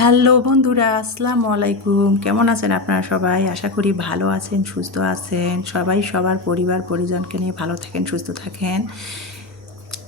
Hello বন্ধুরা, আসসালামু আলাইকুম। কেমন আছেন আপনারা সবাই? আশা করি ভালো আছেন, সুস্থ আছেন। সবাই সবার পরিবার পরিজনকে নিয়ে ভালো থাকেন, সুস্থ থাকেন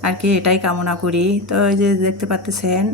আর কি, এটাই কামনা করি। তো এই যে দেখতে পাচ্ছেন,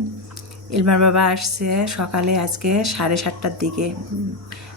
ইলমার বাবা আসছে সকালে আজকে 7:30টার দিকে,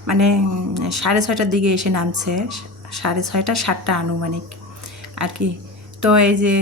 মানে 6:30টার দিকে এসে নামছে। 6:30, 7টা আনুমানিক আর কি। তো এই যে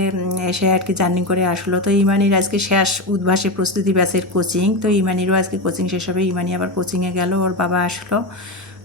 এসে আর কি জার্নি করে আসলো। তো ইমানির আজকে শেষ উদ্ভাসী প্রস্তুতি ব্যাচের কোচিং। তো ইমানিরও আজকে কোচিং শেষ হবে। ইমানি আবার কোচিংয়ে গেল, ওর বাবা আসলো।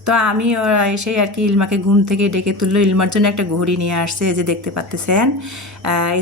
তো আমি এসেই আর কি ইলমাকে ঘুম থেকে ডেকে তুললো। ইলমার জন্য একটা ঘড়ি নিয়ে আসছে, এই যে দেখতে পাচ্ছেন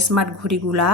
স্মার্ট ঘড়িগুলা।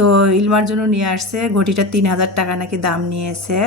তো ইলমার জন্য নিয়ে আসছে। ঘড়িটা 3,000 টাকা নাকি দাম নিয়েছে।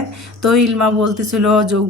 তো ইলমা বলতেছিল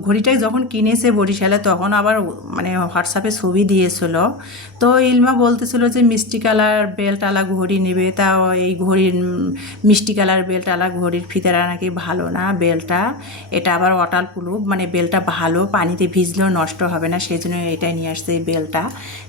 ঘড়িটা যখন কিনেছে বরিশালে, তখন আবার মানে হোয়াটসঅ্যাপে ছবি দিয়েছিল। তো ইলমা বলতেছিল যে মিষ্টি কালার বেল্টওয়ালা ঘড়ি নেবে। তা এই ঘড়ির মিষ্টি কালার বেল্টওয়ালা ঘড়ির ফিতাটা নাকি ভালো না, বেল্টটা। এটা আবার ওয়াটার প্রুফ, মানে বেল্টটা ভালো, পানিতে ভিজলেও নষ্ট হবে না, সেই জন্য এটাই নিয়ে আসছে এই বেল্টটা।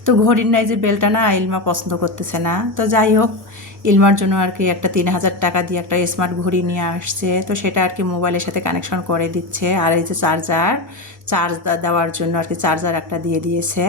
তো ঘড়ির নাই যে বেল্টটা না, ইলমা পছন্দ করতেছে না। তো যাই হোক, ইলমার জন্য আর কি একটা 3,000 টাকা দিয়ে একটা স্মার্ট ঘড়ি নিয়ে আসছে। তো সেটা আর কি মোবাইলের সাথে কানেকশন করে দিচ্ছে। আর এই যে চার্জ দেওয়ার জন্য আর কি চার্জার একটা দিয়ে দিয়েছে।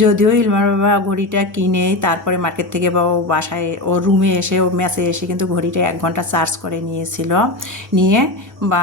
যদিও ইলমার বাবা ঘড়িটা কিনে তারপরে মার্কেট থেকে বা ও বাসায় ও রুমে এসে ও মেসে এসে কিন্তু ঘড়িটা 1 ঘন্টা চার্জ করে নিয়ে বা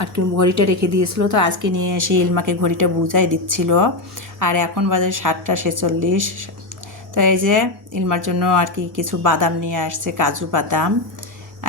আর কি ঘড়িটা রেখে দিয়েছিল। তো আজকে নিয়ে এসে ইলমাকে ঘড়িটা বুঝাই দিচ্ছিল। আর এখন বাজে 7টা 46। তো এই যে ইলমার জন্য আর কি কিছু বাদাম নিয়ে আসছে, কাজু বাদাম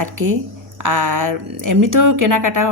আর কি। আর এমনিতেও কেনাকাটা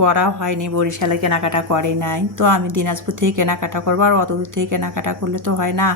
করা হয়নি, বরিশালে কেনাকাটা করে নাই। তো আমি দিনাজপুর থেকে কেনাকাটা করবো, আর অত দূর থেকে কেনাকাটা করলে তো হয় না,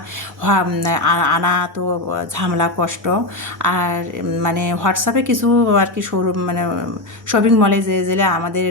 আনা তো ঝামেলা কষ্ট। আর মানে হোয়াটসঅ্যাপে কিছু আর কি শোরুম মানে শপিং মলে যে আমাদের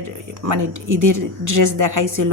মানে ঈদের ড্রেস দেখাইছিল,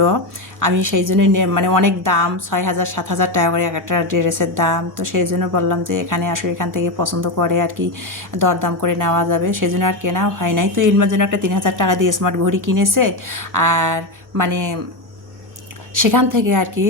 আমি সেই জন্যই মানে অনেক দাম, 6,000 7,000 টাকা করে একটা ড্রেসের দাম। তো সেই জন্য বললাম যে এখানে আসলে এখান থেকে পছন্দ করে আর কি দরদাম করে নেওয়া যাবে, সেই জন্য আর কেনা হয় নাই। তো ইলমার জন্য একটা 3,000 টাকা দিয়ে স্মার্ট ঘড়ি কিনেছে। আর মানে সেখান থেকে আর কি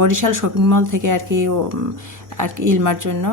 বরিশাল শপিং মল থেকে আর কি ইলমার জন্য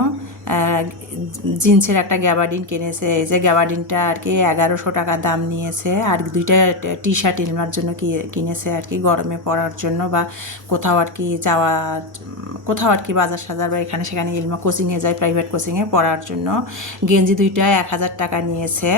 জিন্সের একটা গ্যাবার্ডিন কিনেছে। এই যে গ্যাবার্ডিনটা আর কি 1100 টাকা দাম নিয়েছে। আর 2টা টি শার্ট ইলমার জন্য কিনেছে আর কি গরমে পরার জন্য, বা কোথাও আর কি যাওয়া, কোথাও আর কি বাজার সাজার বা এখানে সেখানে ইলমা কোচিংয়ে যায়, প্রাইভেট কোচিংয়ে পড়ার জন্য। গেঞ্জি 2টা 1,000 টাকা নিয়েছে।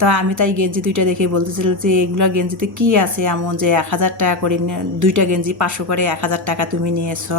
তো আমি তাই গেঞ্জি 2টা দেখে বলতেছিল যে এগুলো গেঞ্জিতে কি আছে এমন যে 1,000 টাকা করে, 2টা গেঞ্জি 500 করে 1,000 টাকা তুমি নিয়েছো,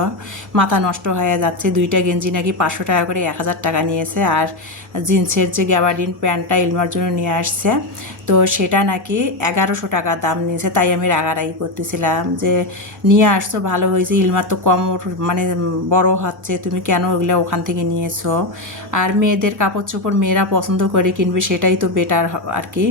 মাথা নষ্ট হয়ে যাচ্ছে। 2টা গেঞ্জি নাকি 500 টাকা করে 1,000 টাকা নিয়েছে। আর জিন্সের যে গ্যাবার্ডিন প্যান্টটা ইলমার জন্য নিয়ে আসছে, তো সেটা নাকি 1,100 টাকা দাম নিয়েছে। তাই আমি রাগারাগি করতেছিলাম যে নিয়ে আসছো ভালো হয়েছে, ইলমার তো কম মানে বড় হচ্ছে, তুমি কেন ওগুলো ওখান থেকে নিয়েছো? আর মেয়েদের কাপড় চোপড় মেয়েরা পছন্দ করে কিনবে, সেটাই তো বেটার আর কি।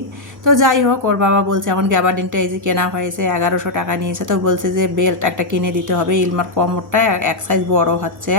তো যাই হোক, ওর বাবা বলছে এখন গ্যাবার্ডিনটা এই যে কেনা হয়েছে 1,100 টাকা নিয়েছে। তো বলছে যে বেল্ট একটা কিনে দিতে হবে, ইলমার কোমরটা এক সাইজ বড় হচ্ছে,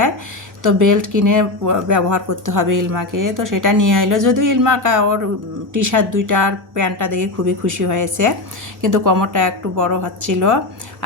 তো বেল্ট কিনে ব্যবহার করতে হবে ইলমাকে। তো সেটা নিয়ে এলো। যদিও ইলমা ওর টি শার্ট 2টা আর প্যান্টটা দেখে খুবই খুশি হয়েছে, কিন্তু কোমরটা একটু বড় হচ্ছিল।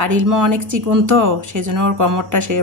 আর ইলমা অনেক চিকন, তো সেই জন্য ওর কোমরটা সে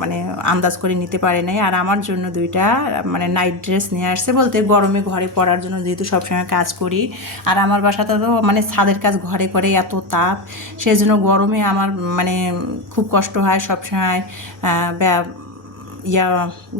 মানে আন্দাজ করে নিতে পারে নাই। আর আমার জন্য 2টা মানে নাইট ড্রেস নিয়ে আসছে, বলতে গরমে ঘরে পরার জন্য, যেহেতু সবসময় কাজ করি। আর আমার বাসাতে তো মানে ছাদের কাজ ঘরে করে এত তাপ, সেই জন্য গরমে আমার মানে খুব কষ্ট হয় সবসময়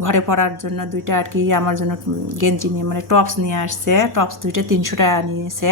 ঘরে পরার জন্য 2টা আর কি আমার জন্য গেঞ্জি নিয়ে মানে টপস নিয়ে আসছে। টপস 2টা 300 টাকা নিয়েছে।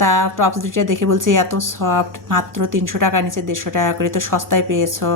তা টপস 2টা দেখে বলছে এত সফট, মাত্র 300 টাকা নিচে, 150 টাকা করে, তো সস্তায় পেয়েছো।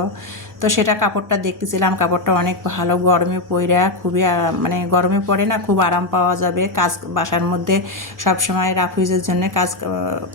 তো সেটা কাপড়টা দেখতেছিলাম, কাপড়টা অনেক ভালো, গরমে পরে খুবই মানে গরমে পরে না খুব আরাম পাওয়া যাবে। কাজ বাসার মধ্যে সবসময় রাফিউজের জন্য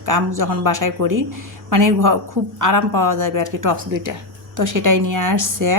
কাম যখন বাসায় করি, মানে খুব আরাম পাওয়া যাবে আর কি টপস 2টা। তো সেটাই নিয়ে আসছে।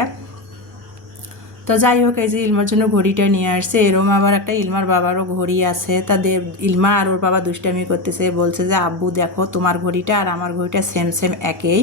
তো যাই হোক, এই যে ইলমার জন্য ঘড়িটা নিয়ে আসছে। এরম আবার একটা ইলমার বাবারও ঘড়ি আছে। তাদের ইলমা আর ওর বাবা দুষ্টামি করতেছে, বলছে যে আব্বু দেখো তোমার ঘড়িটা আর আমার ঘড়িটা সেম সেম একই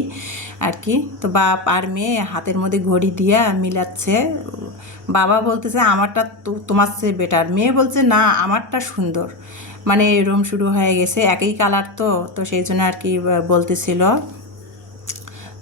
আর কি। তো বাপ আর মেয়ে হাতের মধ্যে ঘড়ি দিয়া মিলাচ্ছে। বাবা বলতেছে আমারটা তো তোমার চেয়ে বেটার, মেয়ে বলছে না আমারটা সুন্দর। মানে এরম শুরু হয়ে গেছে, একই কালার তো, তো সেই জন্য আর কি বলতেছিল।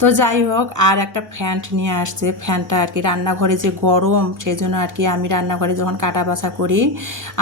তো যাই হোক, আর একটা ফ্যান নিয়ে আসছে। ফ্যানটা আর কি রান্নাঘরে যে গরম, সেই জন্য আর কি আমি রান্নাঘরে যখন কাটা বাছা করি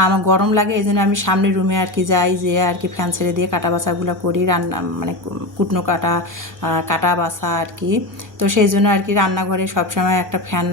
আমার গরম লাগে, এই জন্য আমি সামনের রুমে আর কি যাই, যে আর কি ফ্যান ছেড়ে দিয়ে কাটা বাছাগুলো করি, রান্না মানে কুটনো কাটা কাটা বাছা আর কি। তো সেই জন্য আর কি রান্নাঘরে সবসময় একটা ফ্যান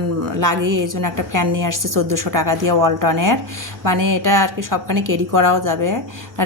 লাগে, এই জন্য একটা ফ্যান নিয়ে আসছে 1400 টাকা দিয়ে ওয়ালটনের। মানে এটা আর কি সবখানে ক্যারি করাও যাবে।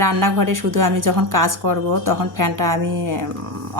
রান্নাঘরে শুধু আমি যখন কাজ করব তখন ফ্যানটা আমি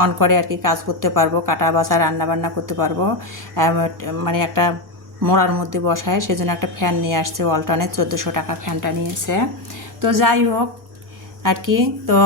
অন করে আর কি কাজ করতে পারবো, কাটা বাছা রান্না বান্না করতে পারবো। মানে একটা মোড়ার মধ্যে বসায়, সেজন্য একটা ফ্যান নিয়ে আসছে ওয়ালটনের, 1400 টাকা ফ্যানটা নিয়েছে। তো যাই হোক আর কি। তো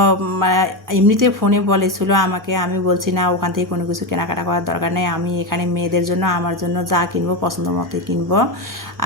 এমনিতে ফোনে বলেছিল আমাকে, আমি বলছি না ওখান থেকে কোনো কিছু কেনাকাটা করার দরকার নেই, আমি এখানে মেয়েদের জন্য আমার জন্য যা কিনবো পছন্দ মতোই কিনবো,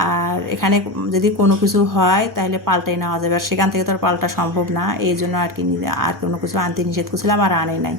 আর এখানে যদি কোনো কিছু হয় তাহলে পাল্টাই নেওয়া যাবে, আর সেখান থেকে তো আর পাল্টা সম্ভব না, এই জন্য আর কি আর কোনো কিছু আনতে নিষেধ করছিলাম, আর আনে নাই।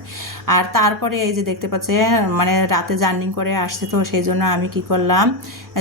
আর তারপরে এই যে দেখতে পাচ্ছে মানে রাতে জার্নি করে আসছে, তো সেই জন্য আমি কি করলাম,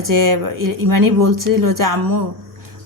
যে ইমানি বলছিল যে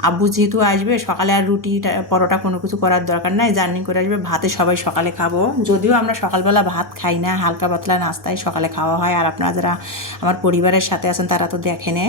আব্বু যেহেতু আসবে সকালে আর রুটি পরোটা কোনো কিছু করার দরকার নাই, জার্নি করে আসবে, ভাতে সবাই সকালে খাবো। যদিও আমরা সকালবেলা ভাত খাই না, হালকা পাতলা নাস্তায় সকালে খাওয়া হয়, আর আপনারা যারা আমার পরিবারের সাথে আছেন তারা তো দেখেনে।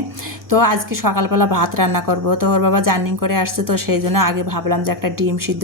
তো আজকে সকালবেলা ভাত রান্না করব, তো ওর বাবা জার্নি করে আসছে, তো সেই জন্য আগে ভাবলাম যে একটা ডিম সিদ্ধ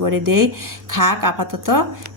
করে দেই, খাক আপাতত,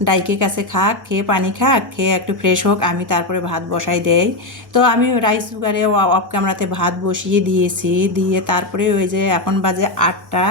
ডাইকে কাছে খাক, খেয়ে পানি খাক, খেয়ে একটু ফ্রেশ হোক, আমি তারপরে ভাত বসাই দেই। তো আমি রাইস কুকারে অফ ক্যামেরাতে ভাত বসিয়ে দিয়েছি, দিয়ে তারপরে ওই যে এখন বাজে 8টা।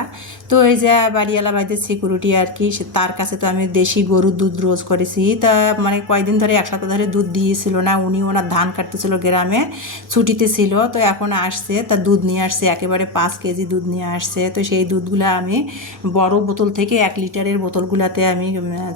তো এই যে বাড়িওয়ালা বাড়িতে সিকিউরিটি আর কি, তার কাছে তো আমি দেশি গরুর দুধ রোজ করেছি, তা মানে কয়েকদিন ধরে 1 সপ্তাহ ধরে দুধ দিয়েছিল না, ওনার ধান কাটতেছিল গ্রামে, ছুটিতে ছিল, তো এখন আসছে, তা দুধ নিয়ে আসছে, একেবারে 5 কেজি দুধ নিয়ে আসছে। তো সেই দুধগুলো আমি বড় বোতল থেকে 1 লিটারের বোতলগুলোতে আমি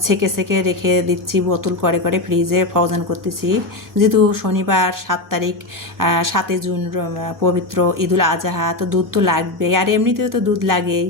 ছেঁকে রেখে দিচ্ছি, বোতল করে ফ্রিজে ফ্রোজেন করতেছি, যেহেতু শনিবার 7 তারিখ 7 জুন পবিত্র ঈদুল আজহা, তো দুধ তো লাগবে, আর এমনিতেও তো দুধ লাগেই।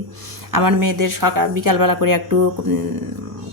আমার মেয়েদের বিকালবেলা করে একটু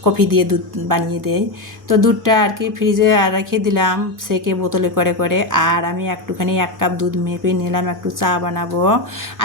কফি দিয়ে দুধ বানিয়ে দেয়, তো দুধটা আর কি ফ্রিজে রেখে দিলাম সেকে বোতলে করে। আর আমি একটুখানি 1 কাপ দুধ মেপে নিলাম, একটু চা বানাবো।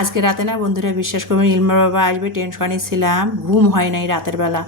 আজকে রাতে না বন্ধুরা বিশ্বাস করবেন, ইলমার বাবা আসবে, টেনশনে ছিলাম, ঘুম হয় নাই রাতের বেলা।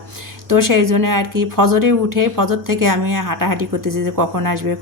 তো সেই জন্য আর কি ফজরে উঠে, ফজর থেকে আমি হাঁটাহাঁটি করতেছি যে কখন আসবে,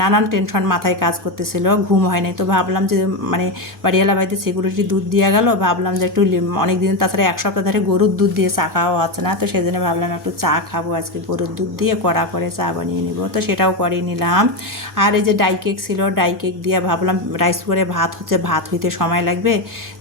নানান টেনশন মাথায় কাজ করতেছিল, ঘুম হয় নাই। তো ভাবলাম যে মানে বাড়িওয়ালা বাড়িতে সিকিউরিটি দুধ দিয়ে গেল, ভাবলাম যে একটু অনেক দিন, তাছাড়া 1 সপ্তাহ ধরে গরুর দুধ দিয়ে চা খাওয়া হচ্ছে না, তো সেই জন্য ভাবলাম একটু চা খাবো আজকে, গরুর দুধ দিয়ে কড়া করে চা বানিয়ে নিব, তো সেটাও করে নিলাম। আর এই যে ডাই কেক ছিল, ডাই কেক দিয়ে ভাবলাম রাইস করে ভাত হচ্ছে, ভাত হইতে সময় লাগবে,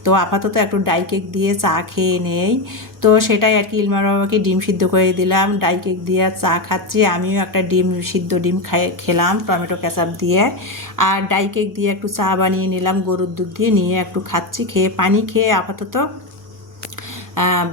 তো আপাতত একটু ডাই কেক দিয়ে চা খেয়ে নেই। তো সেটাই আর কি, ইলমার বাবাকে ডিম সিদ্ধ করে দিলাম, ডাই কেক দিয়ে চা খাচ্ছি, আমিও একটা সিদ্ধ ডিম খেলাম টমেটো কেচাপ দিয়ে, আর ডাই কেক দিয়ে একটু চা বানিয়ে নিলাম গরুর দুধ দিয়ে, নিয়ে একটু খাচ্ছি, খেয়ে পানি খেয়ে আপাতত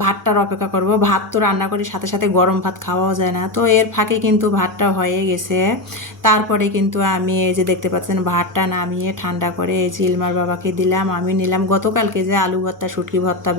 ভাতটার অপেক্ষা করব। ভাত তো রান্না করি, সাথে সাথে গরম ভাত খাওয়াও যায় না, তো এর ফাঁকে কিন্তু ভাতটা হয়ে গেছে। তারপরে কিন্তু আমি এই যে দেখতে পাচ্ছেন ভাতটা নামিয়ে ঠান্ডা করে এই যে ইলমার বাবাকে দিলাম, আমি নিলাম গতকালকে যে আলু ভর্তা, শুটকি ভর্তা,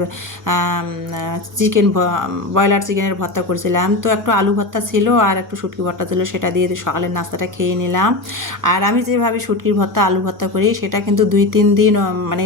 ব্রয়লার চিকেনের ভর্তা করেছিলাম, তো একটু আলু ভর্তা ছিল আর একটু শুটকি ভর্তা ছিল, সেটা দিয়ে সকালের নাস্তাটা খেয়ে নিলাম। আর আমি যেভাবে শুটকির ভর্তা, আলু ভর্তা করি সেটা কিন্তু 2-3 দিন মানে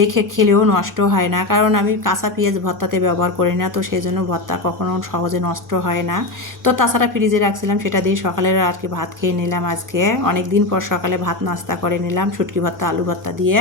রেখে খেলেও নষ্ট হয় না, কারণ আমি কাঁচা পেঁয়াজ ভর্তাতে ব্যবহার করি না, তো সেই জন্য ভর্তা কখনো সহজে নষ্ট হয় না। তো তাছাড়া ফ্রিজে রাখছিলাম, সেটা দিয়ে সকালের আর কি ভাত খেয়ে নিলাম। আজকে অনেক দিন পর সকালে ভাত নাস্তা করে নিলাম শুটকি ভর্তা, আলু ভর্তা দিয়ে।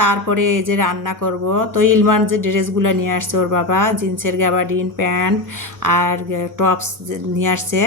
তারপরে এই যে রান্না করব, তো ইলমান যে ড্রেসগুলো নিয়ে আসছে ওর বাবা, জিন্সের গ্যাবার্ডিন প্যান্ট আর টপস নিয়ে আসছে,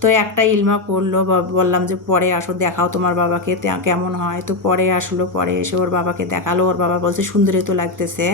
তো একটা ইলমা পরলো, বললাম যে পরে আসো দেখাও তোমার বাবাকে কেমন হয়, তো পরে আসলো, পরে এসে ওর বাবাকে দেখালো, ওর বাবা বলছে সুন্দরই তো লাগতেছে,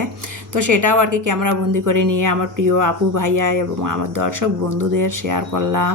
তো সেটাও আর কি ক্যামেরা বন্দি করে নিয়ে আমার প্রিয় আপু ভাইয়া এবং আমার দর্শক বন্ধুদের শেয়ার করলাম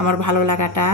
আমার ভালো লাগাটা।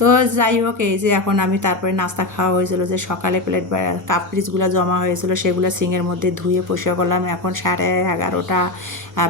তো যাই হোক, এই যে এখন আমি তারপরে নাস্তা খাওয়া হয়েছিল, যে সকালে প্লেট কাপ পিসগুলো জমা হয়েছিল সেগুলো সিংয়ের মধ্যে ধুয়ে পরিষ্কার করলাম। এখন 11:30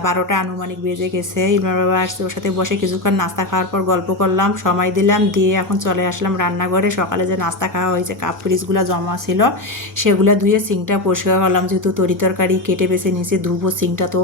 12টা আনুমানিক বেজে গেছে। ইলমার বাবা আসছে, ওর সাথে বসে কিছুক্ষণ নাস্তা খাওয়ার পর গল্প করলাম, সময় দিলাম, দিয়ে এখন চলে আসলাম রান্নাঘরে। সকালে যে নাস্তা খাওয়া হয়েছে কাপ পিসগুলো জমা ছিল সেগুলো ধুয়ে সিংটা পরিষ্কার করলাম, যেহেতু তরি তরকারি কেটে বেছে নিয়েছি, ধুবো, সিংটা তো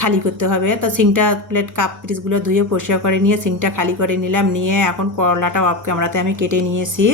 খালি করতে হবে। তো সিংটা প্লেট কাপ পিসগুলো ধুয়ে পরিষ্কার করে নিয়ে সিংটা খালি করে নিলাম, নিয়ে এখন করলাটা অফ ক্যামেরাতে আমি কেটে নিয়েছি,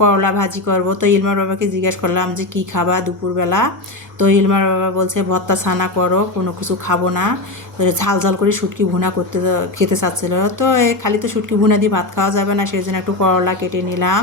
করলা ভাজি করব। তো ইলমার বাবাকে জিজ্ঞেস করলাম যে কী খাবা দুপুরবেলা। তো ইলমার বাবা বলছে ভর্তা ছানা করো, কোনো কিছু খাবো না, ঝাল ঝাল করে শুটকি ভুনা খেতে চাচ্ছিলো। তো খালি তো শুটকি ভুনা দিয়ে ভাত খাওয়া যাবে না, সেই জন্য একটু করলা কেটে নিলাম,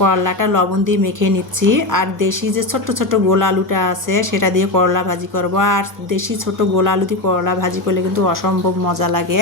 করলাটা লবণ দিয়ে মেখে নিচ্ছি। আর দেশি যে ছোট্ট ছোট্ট গোল আলুটা আছে সেটা দিয়ে করলা ভাজি করব। আর দেশি ছোট গোল আলু দিয়ে করলা ভাজি করলে কিন্তু অসম্ভব মজা লাগে।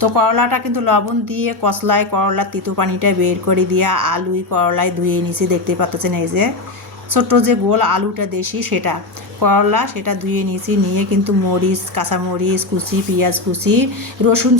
তো করলাটা কিন্তু লবণ দিয়ে কষলায় করলার তিতো পানিটা বের করে দিয়ে আলুই করলায় ধুয়ে নিয়েছি, দেখতেই পাচ্ছেন। এই যে ছোট্ট যে গোল আলুটা দেশি সেটা করলা, সেটা ধুয়ে নিয়েছি, নিয়ে কিন্তু মরিচ, কাঁচামরিচ কুচি, পেঁয়াজ কুচি, রসুন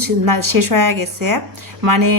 শেষ হয়ে গেছে, মানে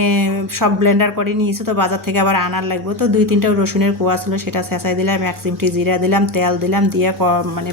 সব ব্লেন্ডার করে নিয়েছি। তো বাজার থেকে আবার আনার লাগবে। তো 2-3টা রসুনের কোয়া ছিল, সেটা ছেঁচাই দিলাম, 1 চিমটি জিরা দিলাম, তেল দিলাম, দিয়ে মানে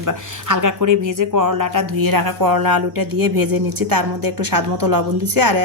হালকা করে ভেজে করলাটা ধুয়ে রাখা করলা আলুটা দিয়ে ভেজে নিচ্ছি। তার মধ্যে একটু স্বাদ মতো লবণ দিছি, আর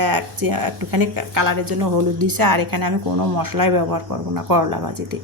একটুখানি কালারের জন্য হলুদ দিছি। আর এখানে আমি কোনো মশলাই ব্যবহার করবো না করলা ভাজিতে।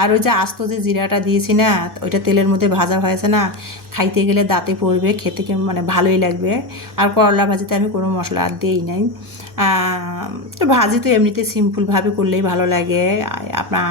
আর ওই যে আস্ত যে জিরাটা দিয়েছি না, ওইটা তেলের মধ্যে ভাজা হয়েছে না, খাইতে গেলে দাঁতে পড়বে, খেতে মানে ভালোই লাগবে। আর করলা ভাজিতে আমি কোনো মশলা আর দিই নাই। তো ভাজি তো এমনিতে সিম্পলভাবে করলেই ভালো লাগে।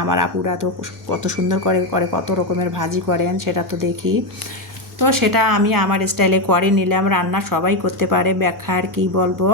আমার আপুরা তো কত সুন্দর করে কত রকমের ভাজি করেন সেটা তো দেখি। তো সেটা আমি আমার স্টাইলে করে নিলাম। রান্না সবাই করতে পারে, ব্যাখ্যা আর কী বলবো।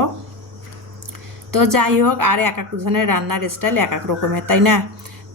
তো যাই হোক, আর এক এক জনের রান্নার স্টাইল এক এক রকমের, তাই না?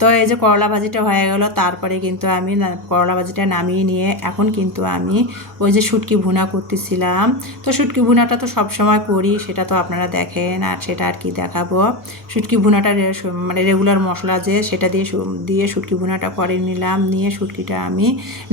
তো এই যে করলা ভাজিটা হয়ে গেল, তারপরে কিন্তু আমি করলা ভাজিটা নামিয়ে নিয়ে এখন কিন্তু আমি ওই যে শুটকি ভুনা করতেছিলাম। তো শুটকি ভুনাটা তো সবসময় করি, সেটা তো আপনারা দেখেন, আর সেটা আর কি দেখাবো। শুটকি ভুনাটা মানে রেগুলার মশলা যে সেটা দিয়ে শুটকি ভুনাটা করে নিলাম, নিয়ে শুটকিটা আমি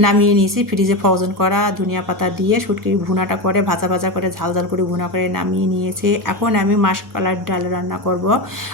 নামিয়ে নিয়েছি, ফ্রিজে ফ্রোজেন করা ধনিয়া পাতা দিয়ে শুটকি ভুনাটা করে ভাজা ভাজা করে ঝাল ঝাল করে ভুনা করে নামিয়ে নিয়েছি। এখন আমি মাসকলাইর ডাল রান্না করব।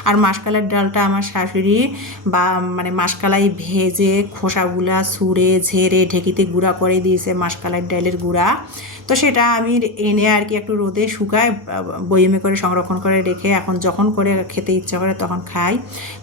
আর মাসকলাইয়ের ডালটা আমার শাশুড়ি বা মানে মাসকলাই ভেজে খোসাগুলা ছুঁড়ে ঝেড়ে ঢেকিতে গুঁড়া করে দিয়েছে, মাসকলাইয়ের ডালের গুঁড়া। তো সেটা আমি এনে আর কি একটু রোদে শুকায় বয়মে করে সংরক্ষণ করে রেখে এখন যখন করে খেতে ইচ্ছা করে তখন খাই।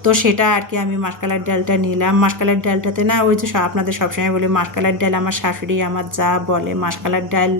তো সেটা আর কি আমি মাসকলাইয়ের ডালটা নিলাম। মাসকলাইয়ের ডালটাতে না ওই যে আপনাদের সবসময় বলি মাসকলাইয়ের ডাল, আমার শাশুড়ি আমার যা বলে মাসকলাইয়ের ডাল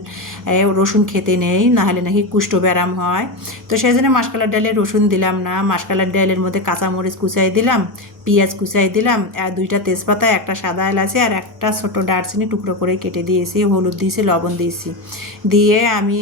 রসুন খেতে নেই, নাহলে নাকি কুষ্ঠব্যারাম হয়। তো সেই জন্য মাসকলাইয়ের ডালে রসুন দিলাম না, মাসকলাইয়ের ডালের মধ্যে কাঁচামরিচ কুচাই দিলাম, পেঁয়াজ কুচাই দিলাম, আর 2টা তেজপাতা, 1টা সাদা এলাচি আর 1টা ছোটো দারচিনি টুকরো করে কেটে দিয়েছি, হলুদ দিয়েছি, লবণ দিয়েছি, দিয়ে আমি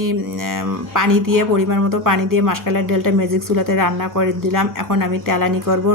পানি দিয়ে পরিমাণ মতো পানি দিয়ে মাসকলাইয়ের ডালটা ম্যাজিক চুলাতে রান্না করে দিলাম। এখন আমি তেলানি করব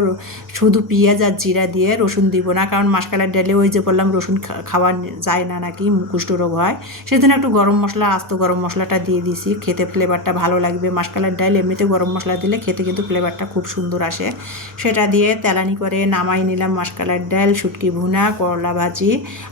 শুধু পেঁয়াজ আর জিরা দিয়ে, রসুন দিব না, কারণ মাসকলাইয়ের ডালে ওই যে বললাম রসুন খাওয়া যায় না নাকি, কুষ্ঠরোগ হয়। সেজন্য একটু গরম মশলা, আস্ত গরম মশলাটা দিয়ে দিছি, খেতে ফ্লেভারটা ভালো লাগবে। মাসকলাইয়ের ডাল এমনিতে গরম মশলা দিলে খেতে কিন্তু ফ্লেভারটা খুব সুন্দর আসে। সেটা দিয়ে তেলানি করে নামাই নিলাম মাসকলাইয়ের ডাল, শুটকি ভুনা, করলা ভাজি,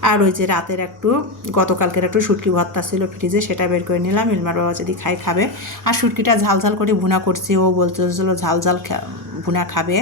আর ওই যে রাতের একটু গতকালকের একটু শুটকি ভর্তা ছিল ফ্রিজে, সেটা বের করে নিলাম। ইলমার বাবা যদি খাবে। আর শুটকিটা ঝাল ঝাল করে ভুনা করছি, ও বলতেছিল ঝাল ঝাল ভুনা খাবে।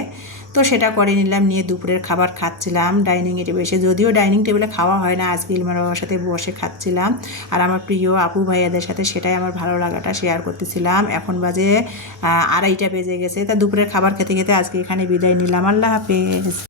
তো সেটা করে নিলাম, নিয়ে দুপুরের খাবার খাচ্ছিলাম ডাইনিংয়ে বসে, যদিও ডাইনিং টেবিলে খাওয়া হয় না, আজকে ইলমার বাবার সাথে বসে খাচ্ছিলাম আর আমার প্রিয় আপু ভাইয়াদের সাথে, সেটাই আমার ভালো লাগাটা শেয়ার করতেছিলাম। এখন বাজে 2:30 বেজে গেছে। তা দুপুরের খাবার খেতে খেতে আজকে এখানে বিদায় নিলাম। আল্লাহ হাফেজ।